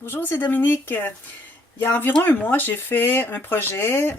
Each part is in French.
Bonjour, c'est Dominique. Il y a environ un mois, j'ai fait un projet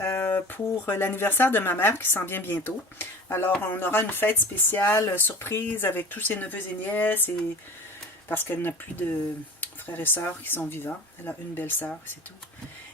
pour l'anniversaire de ma mère qui s'en vient bientôt. Alors, on aura une fête spéciale, surprise, avec tous ses neveux et nièces, et parce qu'elle n'a plus de frères et sœurs qui sont vivants. Elle a une belle sœur, c'est tout.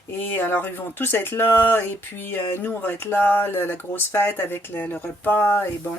Et alors, ils vont tous être là, et puis nous, on va être là, la grosse fête avec le repas, et bon,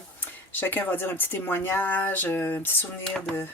chacun va dire un petit témoignage, un petit souvenir de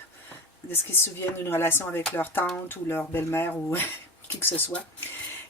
ce qu'ils se souviennent d'une relation avec leur tante ou leur belle-mère ou qui que ce soit.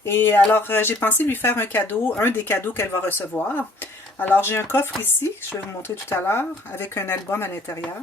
Et alors, j'ai pensé lui faire un cadeau, un des cadeaux qu'elle va recevoir. Alors, j'ai un coffre ici, je vais vous montrer tout à l'heure, avec un album à l'intérieur.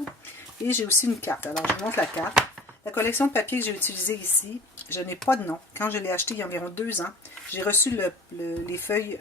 Et j'ai aussi une carte. Alors, je vous montre la carte. La collection de papier que j'ai utilisée ici, je n'ai pas de nom. Quand je l'ai acheté il y a environ 2 ans, j'ai reçu les feuilles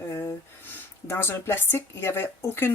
dans un plastique. Il n'y avait aucun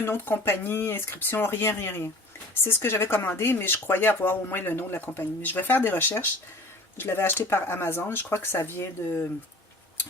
nom de compagnie, inscription, rien, rien, rien. C'est ce que j'avais commandé, mais je croyais avoir au moins le nom de la compagnie. Mais je vais faire des recherches. Je l'avais acheté par Amazon. Je crois que ça vient de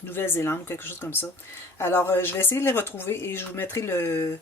Nouvelle-Zélande ou quelque chose comme ça. Alors, je vais essayer de les retrouver et je vous mettrai le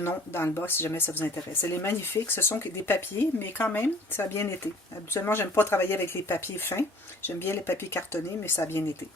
nom dans le bas si jamais ça vous intéresse. Elle est magnifique. Ce sont des papiers, mais quand même, ça a bien été. Habituellement, j'aime pas travailler avec les papiers fins. J'aime bien les papiers cartonnés, mais ça a bien été.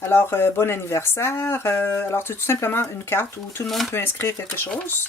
Alors, bon anniversaire. Alors, c'est tout simplement une carte où tout le monde peut inscrire quelque chose.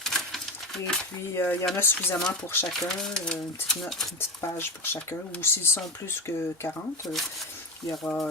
Et puis, il y en a suffisamment pour chacun, une petite note, une petite page pour chacun, ou s'ils sont plus que 40, il y aura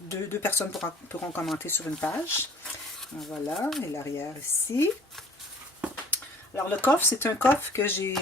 deux personnes pourront commenter sur une page. Voilà, et l'arrière ici. Alors, le coffre, c'est un coffre que j'ai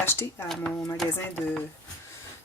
acheté à mon magasin de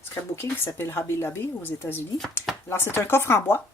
scrapbooking qui s'appelle Hobby Lobby aux États-Unis. Alors, c'est un coffre en bois.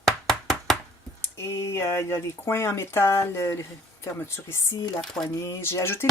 Et il y a les coins en métal, fermeture ici, la poignée. J'ai ajouté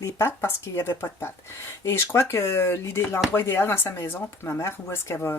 les pattes parce qu'il n'y avait pas de pattes. Et je crois que l'endroit idéal dans sa maison pour ma mère, où est-ce qu'elle va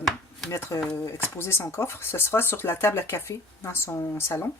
exposer son coffre, ce sera sur la table à café dans son salon.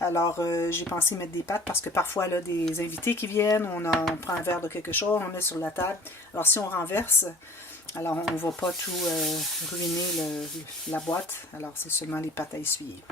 Alors, j'ai pensé mettre des pattes parce que parfois, elle a des invités qui viennent, on prend un verre de quelque chose, on met sur la table. Alors, si on renverse, alors on ne va pas tout ruiner la boîte. Alors, c'est seulement les pattes à essuyer.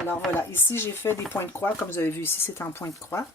Alors voilà, ici j'ai fait des points de croix, comme vous avez vu ici, c'est en point de croix.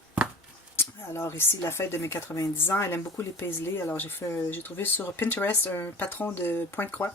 Alors ici, la fête de mes 90 ans, elle aime beaucoup les paisley, alors j'ai trouvé sur Pinterest un patron de point de croix,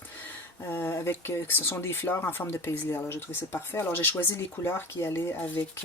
ce sont des fleurs en forme de paisley, alors j'ai trouvé ça parfait. Alors j'ai choisi les couleurs qui allaient avec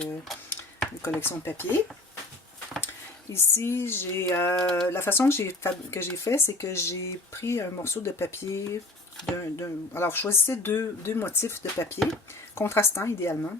les collections de papier. Ici, la façon que j'ai fait, c'est que j'ai pris un morceau de papier. Alors, je choisissais deux motifs de papier, contrastants idéalement.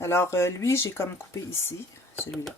Alors, lui, j'ai comme coupé ici, celui-là.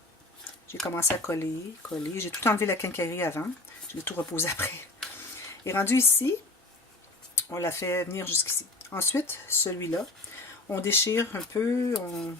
J'ai commencé à coller. J'ai tout enlevé la quincaillerie avant. Je l'ai tout reposé après. Et rendu ici, on l'a fait venir jusqu'ici. Ensuite, celui-là, on déchire un peu, on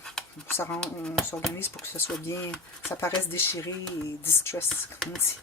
s'organise pour que ce soit bien, ça paraisse déchiré et distress, comme on dit.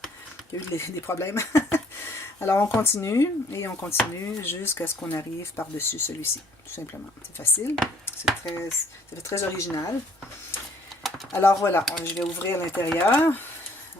Il y a eu des problèmes. Alors on continue et on continue jusqu'à ce qu'on arrive par-dessus celui-ci, tout simplement. C'est facile, c'est très original. Alors voilà, je vais ouvrir l'intérieur.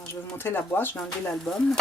Je vais vous montrer la boîte, je vais enlever l'album.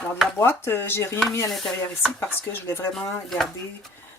Alors de la boîte, j'ai rien mis à l'intérieur ici parce que je voulais vraiment garder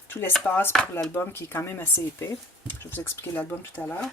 tout l'espace pour l'album qui est quand même assez épais. Je vais vous expliquer l'album tout à l'heure.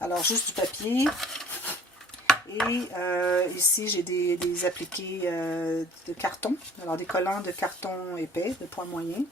Alors juste du papier. Et ici, j'ai des appliqués de carton. Alors, des collants de carton épais, de poids moyen.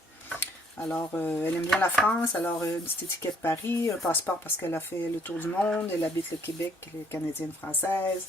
Alors, elle aime bien la France. Alors, une petite étiquette Paris, un passeport parce qu'elle a fait le tour du monde. Elle habite le Québec, elle est canadienne-française.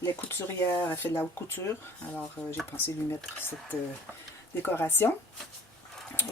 Les couturières, elle fait de la haute couture. Alors, j'ai pensé lui mettre cette décoration.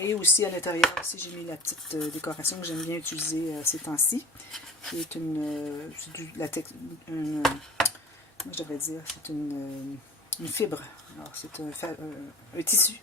Et aussi, à l'intérieur, aussi, j'ai mis la petite décoration que j'aime bien utiliser ces temps-ci. Qui est je devrais dire, c'est une fibre. Alors, c'est un tissu.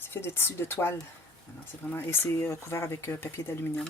C'est fait de tissu de toile. Alors, c'est vraiment, et c'est couvert avec papier d'aluminium.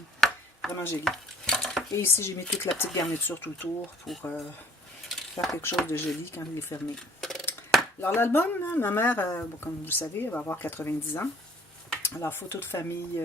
Vraiment joli. Et ici, j'ai mis toute la petite garniture tout autour pour faire quelque chose de joli quand il est fermé. Alors, l'album, ma mère, comme vous le savez, elle va avoir 90 ans. Alors, photo de famille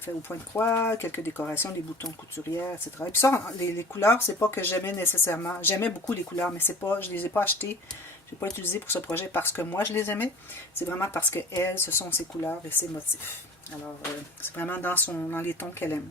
fait au point de croix, quelques décorations, des boutons couturières, etc. Et puis ça, les couleurs, c'est pas que j'aimais nécessairement. J'aimais beaucoup les couleurs, mais je les ai pas achetées, je n'ai pas utilisé pour ce projet parce que moi je les aimais. C'est vraiment parce que elle, ce sont ses couleurs et ses motifs. Alors, c'est vraiment dans les tons qu'elle aime.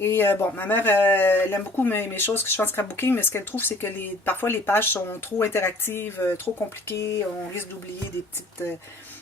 Et bon, ma mère, elle aime beaucoup mes choses que je fais en scrapbooking, mais ce qu'elle trouve, c'est que parfois les pages sont trop interactives, trop compliquées, on risque d'oublier des petites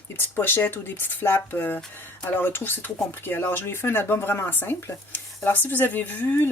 petites pochettes ou des petites flaps. Alors, elle trouve que c'est trop compliqué. Alors, je lui ai fait un album vraiment simple. Alors, si vous avez vu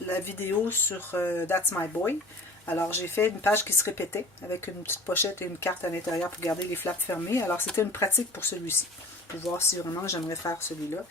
la vidéo sur That's My Boy, alors j'ai fait une page qui se répétait avec une petite pochette et une carte à l'intérieur pour garder les flaps fermés. Alors, c'était une pratique pour celui-ci, pour voir si vraiment j'aimerais faire celui-là.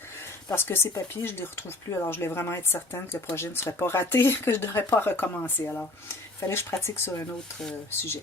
Parce que ces papiers, je ne les retrouve plus. Alors, je voulais vraiment être certaine que le projet ne serait pas raté, que je ne devrais pas recommencer. Alors, il fallait que je pratique sur un autre sujet.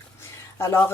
Alors,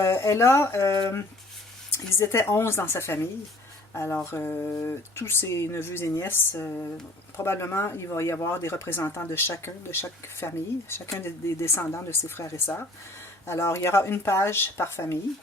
ils étaient 11 dans sa famille. Alors, tous ses neveux et nièces, probablement, il va y avoir des représentants de chaque famille, chacun des descendants de ses frères et sœurs. Alors, il y aura une page par famille.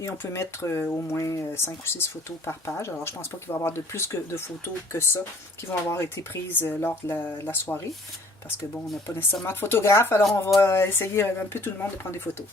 Et on peut mettre au moins 5 ou 6 photos par page. Alors, je ne pense pas qu'il va y avoir plus de photos que ça qui vont avoir été prises lors de la soirée. Parce que, bon, on n'a pas nécessairement de photographe, alors on va essayer un peu tout le monde de prendre des photos.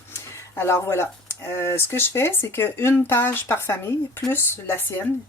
Alors, voilà. Ce que je fais, c'est qu'une page par famille, plus la sienne.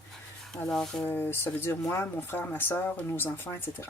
Alors, ça veut dire moi, mon frère, ma soeur, nos enfants, etc.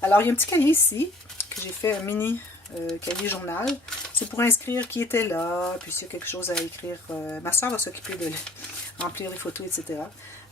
Alors, il y a un petit cahier ici, que j'ai fait un mini cahier journal. C'est pour inscrire qui était là, puis s'il y a quelque chose à écrire. Ma soeur va s'occuper de remplir les photos, etc.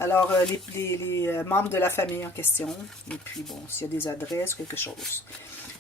Alors, les membres de la famille en question, et puis bon, s'il y a des adresses, quelque chose.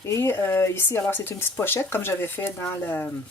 Et ici, alors, c'est une petite pochette, comme j'avais fait dans le...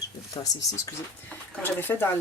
Je vais le tasser ici, excusez. Comme j'avais fait dans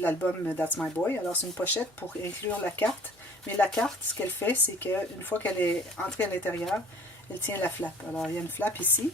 l'album That's My Boy. Alors, c'est une pochette pour inclure la carte. Mais la carte, ce qu'elle fait, c'est qu'une fois qu'elle est entrée à l'intérieur, elle tient la flap. Alors, il y a une flap ici.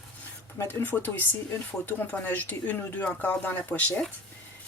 On peut mettre une photo ici, une photo. On peut en ajouter une ou deux encore dans la pochette.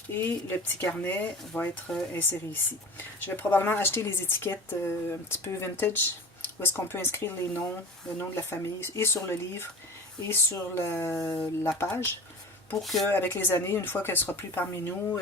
Et le petit carnet va être inséré ici. Je vais probablement acheter les étiquettes un petit peu vintage, où est-ce qu'on peut inscrire les noms, le nom de la famille, et sur le livre, et sur la page, pour qu'avec les années, une fois qu'elle ne sera plus parmi nous,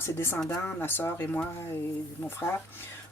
ses descendants, ma soeur et moi, et mon frère,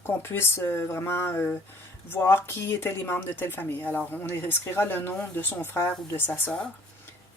qu'on puisse vraiment voir qui étaient les membres de telle famille. Alors, on inscrira le nom de son frère ou de sa soeur,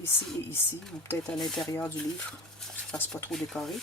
ici et ici, ou peut-être à l'intérieur du livre, que ça ne fasse pas trop décoré.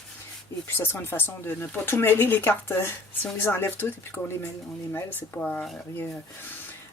Et puis, ce sera une façon de ne pas tout mêler les cartes, si on les enlève toutes et puis qu'on les mêle, c'est pas rien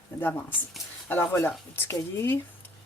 d'avance. Alors voilà, les petits cahiers,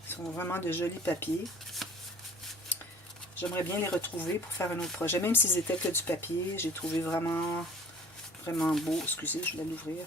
ils sont vraiment de jolis papiers. J'aimerais bien les retrouver pour faire un autre projet, même s'ils étaient que du papier, j'ai trouvé vraiment beau. Excusez, je vais l'ouvrir.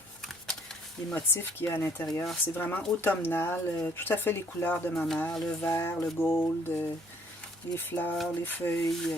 Les motifs qu'il y a à l'intérieur, c'est vraiment automnal, tout à fait les couleurs de ma mère, le vert, le gold, les fleurs, les feuilles.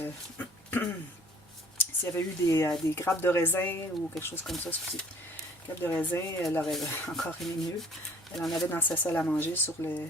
S'il y avait eu des grappes de raisin ou quelque chose comme ça, excusez. Grappes de raisin, elle aurait encore aimé mieux. Elle en avait dans sa salle à manger sur le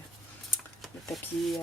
papier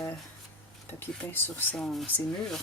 peint sur ses murs.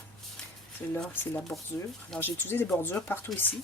C'est là, c'est la bordure. Alors j'ai utilisé des bordures partout ici.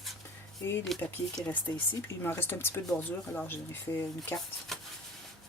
Et des papiers qui restaient ici. Puis il m'en reste un petit peu de bordure. Alors j'ai fait une carte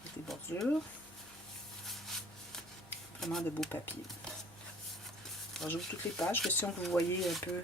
avec des bordures. Vraiment de beaux papiers. Alors j'ouvre toutes les pages. Question que vous voyez un peu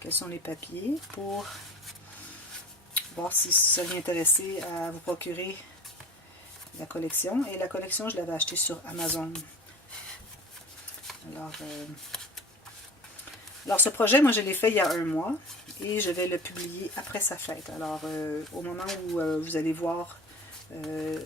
quels sont les papiers pour voir si vous seriez intéressé à vous procurer la collection. Et la collection, je l'avais achetée sur Amazon. Alors ce projet, moi je l'ai fait il y a un mois et je vais le publier après sa fête. Alors au moment où vous allez voir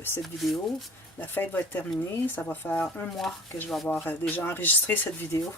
cette vidéo, la fête va être terminée. Ça va faire un mois que je vais avoir déjà enregistré cette vidéo.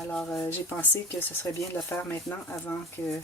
Alors j'ai pensé que ce serait bien de le faire maintenant avant que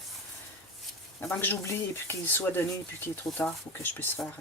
j'oublie et puis qu'il soit donné et puis qu'il est trop tard pour que je puisse faire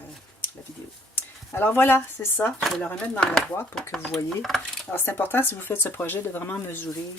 la vidéo. Alors voilà, c'est ça. Je vais le remettre dans la boîte pour que vous voyez. Alors c'est important si vous faites ce projet de vraiment mesurer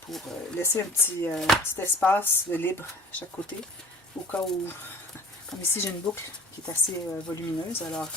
pour laisser un petit espace libre à chaque côté. Au cas où, comme ici j'ai une boucle qui est assez volumineuse, alors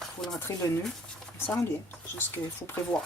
il faut l'entrer le nœud. Ça me semble bien, juste qu'il faut prévoir.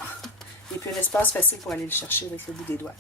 Et puis un espace facile pour aller le chercher avec le bout des doigts.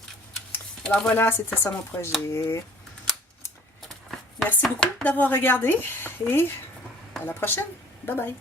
Alors voilà, c'était ça mon projet. Merci beaucoup d'avoir regardé et à la prochaine. Bye bye.